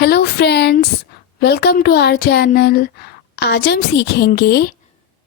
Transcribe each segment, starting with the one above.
Hello friends, welcome to our channel. आज हम सीखेंगे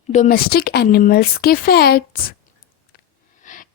डोमेस्टिक एनिमल्स के फैक्ट्स।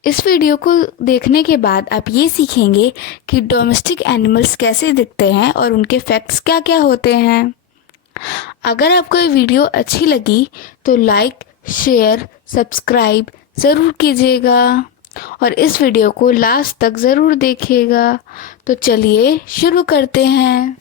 इस वीडियो को देखने के बाद आप ये सीखेंगे कि डोमेस्टिक एनिमल्स कैसे दिखते हैं और उनके फैक्ट्स क्या क्या होते हैं। अगर आपको ये वीडियो अच्छी लगी तो लाइक, शेयर, सब्सक्राइब ज़रूर कीजिएगा और इस वीडियो को लास्ट तक ज़रूर देखिएगा। तो चलिए शुरू करते हैं।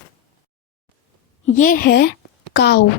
ये है काऊ।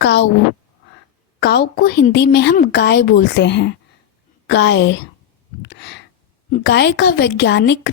काऊ काऊ को हिंदी में हम गाय बोलते हैं। गाय गाय का वैज्ञानिक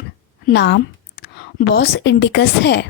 नाम बॉस इंडिकस है।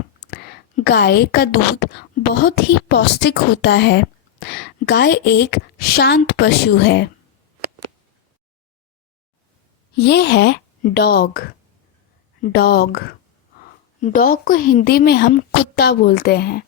गाय का दूध बहुत ही पौष्टिक होता है। गाय एक शांत पशु है। ये है डॉग। डॉग डॉग को हिंदी में हम कुत्ता बोलते हैं।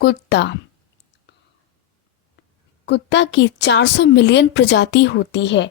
कुत्ता कुत्ता की 400 मिलियन प्रजाति होती है।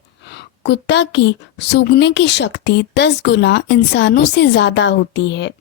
कुत्ता की सूंघने की शक्ति 10 गुना इंसानों से ज़्यादा होती है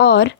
और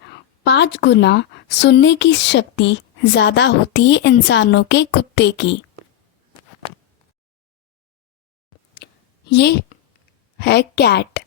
5 गुना सुनने की शक्ति ज़्यादा होती है इंसानों के कुत्ते की। ये है कैट।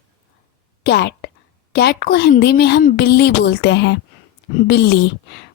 कैट कैट को हिंदी में हम बिल्ली बोलते हैं। बिल्ली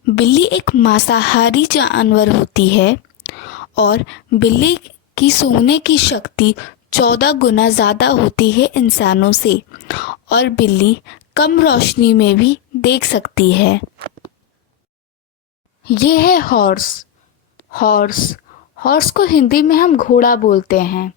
बिल्ली एक मांसाहारी जानवर होती है और बिल्ली की सूंघने की शक्ति 14 गुना ज़्यादा होती है इंसानों से और बिल्ली कम रोशनी में भी देख सकती है। ये है हॉर्स। हॉर्स हॉर्स को हिंदी में हम घोड़ा बोलते हैं।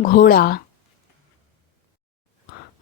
घोड़ा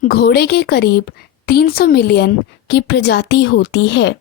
घोड़े के करीब 300 मिलियन की प्रजाति होती है।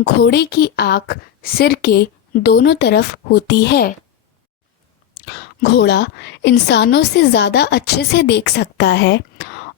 घोड़े की आँख सिर के दोनों तरफ होती है। घोड़ा इंसानों से ज़्यादा अच्छे से देख सकता है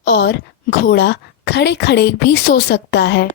और घोड़ा खड़े खड़े भी सो सकता है।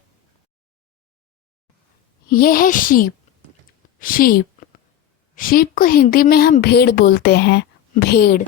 यह है शीप। शीप शीप को हिंदी में हम भेड़ बोलते हैं। भेड़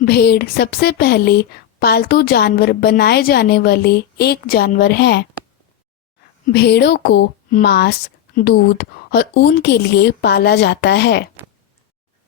भेड़ सबसे पहले पालतू जानवर बनाए जाने वाले एक जानवर हैं। भेड़ों को मांस, दूध और ऊन के लिए पाला जाता है।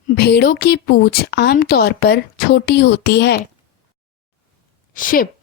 भेड़ों की पूंछ आमतौर पर छोटी होती है। शिप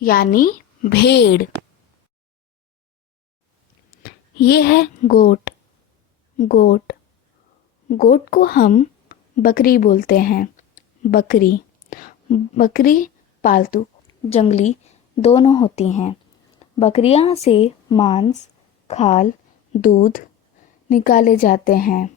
यानी भेड़। ये है गोट। गोट गोट को हम बकरी बोलते हैं। बकरी बकरी पालतू, जंगली दोनों होती हैं। बकरियां से मांस, खाल, दूध निकाले जाते हैं।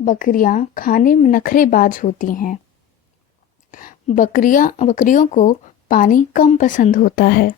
बकरियां खाने में नखरेबाज होती हैं। बकरियों को पानी कम पसंद होता है।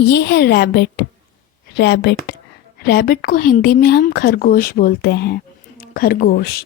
ये है रैबिट। रैबिट रैबिट को हिंदी में हम खरगोश बोलते हैं। खरगोश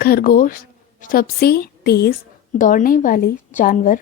खरगोश सबसे तेज दौड़ने वाले जानवर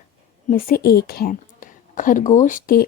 में से एक है। खरगोश के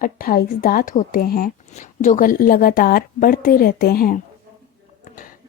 28 दांत होते हैं जो लगातार बढ़ते रहते हैं।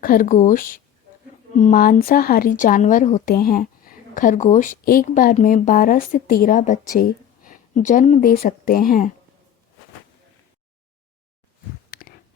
खरगोश मांसाहारी जानवर होते हैं। खरगोश एक बार में 12 से 13 बच्चे जन्म दे सकते हैं।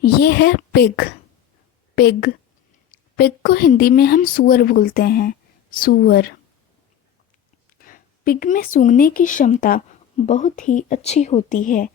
ये है पिग। पिग पिग को हिंदी में हम सूअर बोलते हैं। सूअर पिग में सूंघने की क्षमता बहुत ही अच्छी होती है।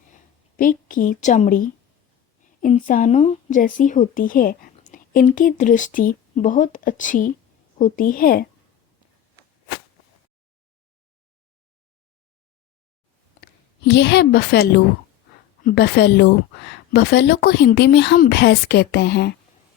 पिग की चमड़ी इंसानों जैसी होती है। इनकी दृष्टि बहुत अच्छी होती है। यह है बफेलो। बफेलो बफेलो को हिंदी में हम भैंस कहते हैं।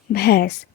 भैंस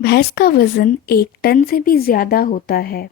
भैंस का वजन 1 टन से भी ज़्यादा होता है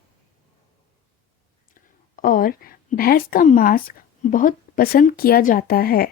और भैंस का मांस बहुत पसंद किया जाता है।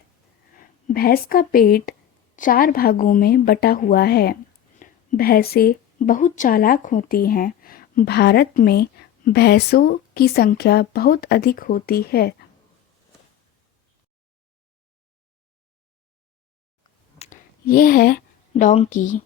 भैंस का पेट 4 भागों में बटा हुआ है। भैंसें बहुत चालाक होती हैं। भारत में भैंसों की संख्या बहुत अधिक होती है। यह है डोंकी।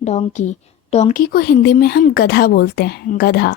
डोंकी डोंकी को हिंदी में हम गधा बोलते हैं। गधा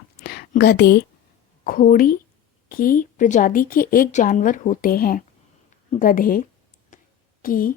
गधे घोड़ी की प्रजाति के एक जानवर होते हैं। गधे की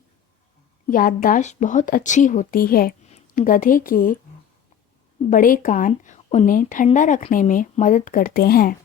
याददाश्त बहुत अच्छी होती है। गधे के बड़े कान उन्हें ठंडा रखने में मदद करते हैं।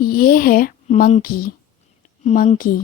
ये है मंकी। मंकी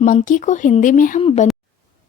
मंकी को हिंदी में हम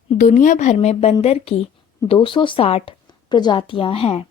दुनिया भर में बंदर की 260 प्रजातियां हैं।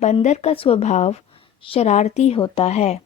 बंदर का स्वभाव शरारती होता है।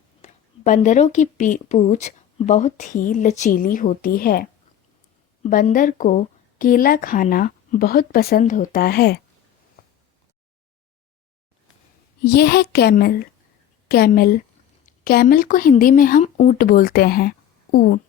बंदरों की पूंछ बहुत ही लचीली होती है। बंदर को केला खाना बहुत पसंद होता है। यह है कैमल। कैमल कैमल को हिंदी में हम ऊंट बोलते हैं। ऊंट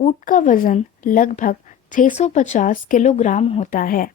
ऊंट का वज़न लगभग 650 किलोग्राम होता है।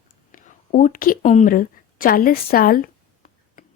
ऊंट की उम्र 40 साल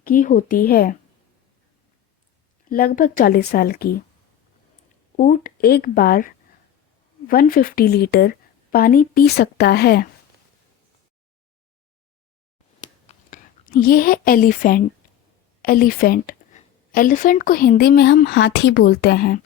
की होती है, लगभग 40 साल की। ऊंट एक बार 150 लीटर पानी पी सकता है। यह है एलिफेंट। एलिफेंट एलिफेंट को हिंदी में हम हाथी बोलते हैं।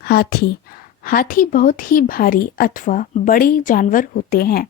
हाथी हाथी बहुत ही भारी अथवा बड़े जानवर होते हैं।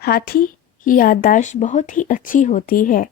हाथी की याददाश्त बहुत ही अच्छी होती है।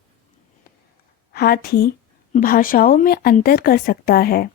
हाथी भाषाओं में अंतर कर सकता है।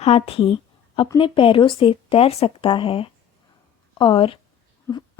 हाथी अपने पैरों से तैर सकता है और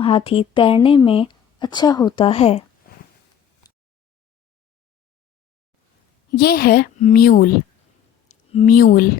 हाथी तैरने में अच्छा होता है। ये है म्यूल। म्यूल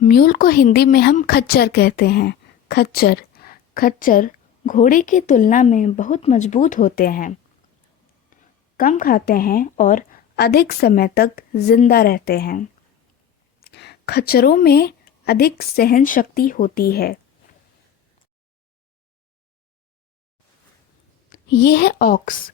म्यूल को हिंदी में हम खच्चर कहते हैं। खच्चर खच्चर घोड़े की तुलना में बहुत मजबूत होते हैं, कम खाते हैं और अधिक समय तक जिंदा रहते हैं। खच्चरों में अधिक सहन शक्ति होती है। ये है ऑक्स।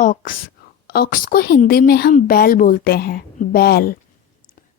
ऑक्स ऑक्स को हिंदी में हम बैल बोलते हैं। बैल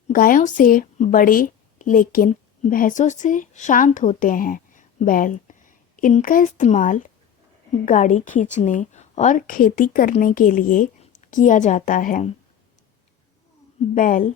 गायों से बड़े लेकिन भैंसों से शांत होते हैं। बैल इनका इस्तेमाल गाड़ी खींचने और खेती करने के लिए किया जाता है। बैल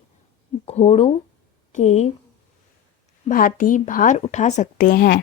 घोड़ों के भांति भार उठा सकते हैं।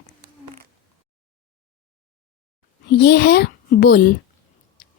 ये है बुल।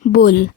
बुल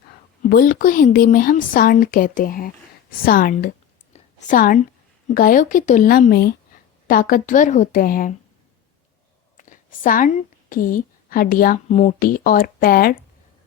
बुल को हिंदी में हम सांड कहते हैं। सांड सांड गायों की तुलना में ताकतवर होते हैं। सांड की हड्डियां मोटी और पैर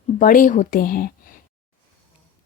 बड़े होते हैं।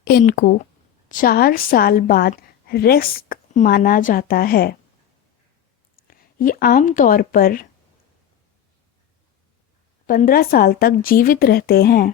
इनको 4 साल बाद रेस्ट माना जाता है। ये आमतौर पर 15 साल तक जीवित रहते हैं।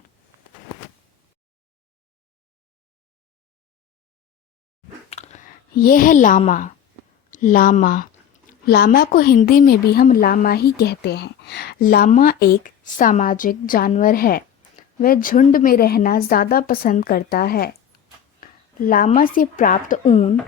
यह है लामा। लामा लामा को हिंदी में भी हम लामा ही कहते हैं। लामा एक सामाजिक जानवर है। वह झुंड में रहना ज़्यादा पसंद करता है। लामा से प्राप्त ऊन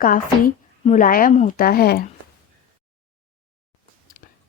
काफ़ी मुलायम होता है।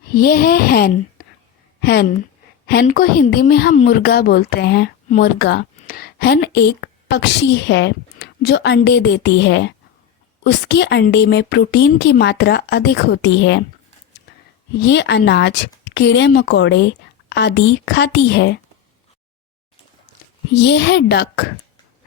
यह है हैन। हैन हैन को हिंदी में हम मुर्गा बोलते हैं। मुर्गा हैन एक पक्षी है जो अंडे देती है। उसके अंडे में प्रोटीन की मात्रा अधिक होती है। ये अनाज, कीड़े मकोड़े आदि खाती है। ये है डक।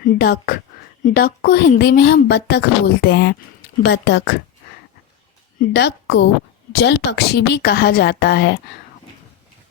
डक डक को हिंदी में हम बतख बोलते हैं। बतख डक को जल पक्षी भी कहा जाता है।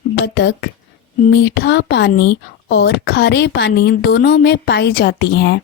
बतख मीठा पानी और खारे पानी दोनों में पाई जाती हैं।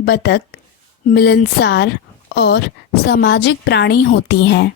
बतख मिलनसार और सामाजिक प्राणी होती हैं।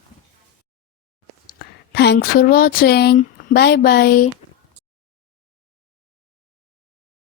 Thanks for watching. Bye bye.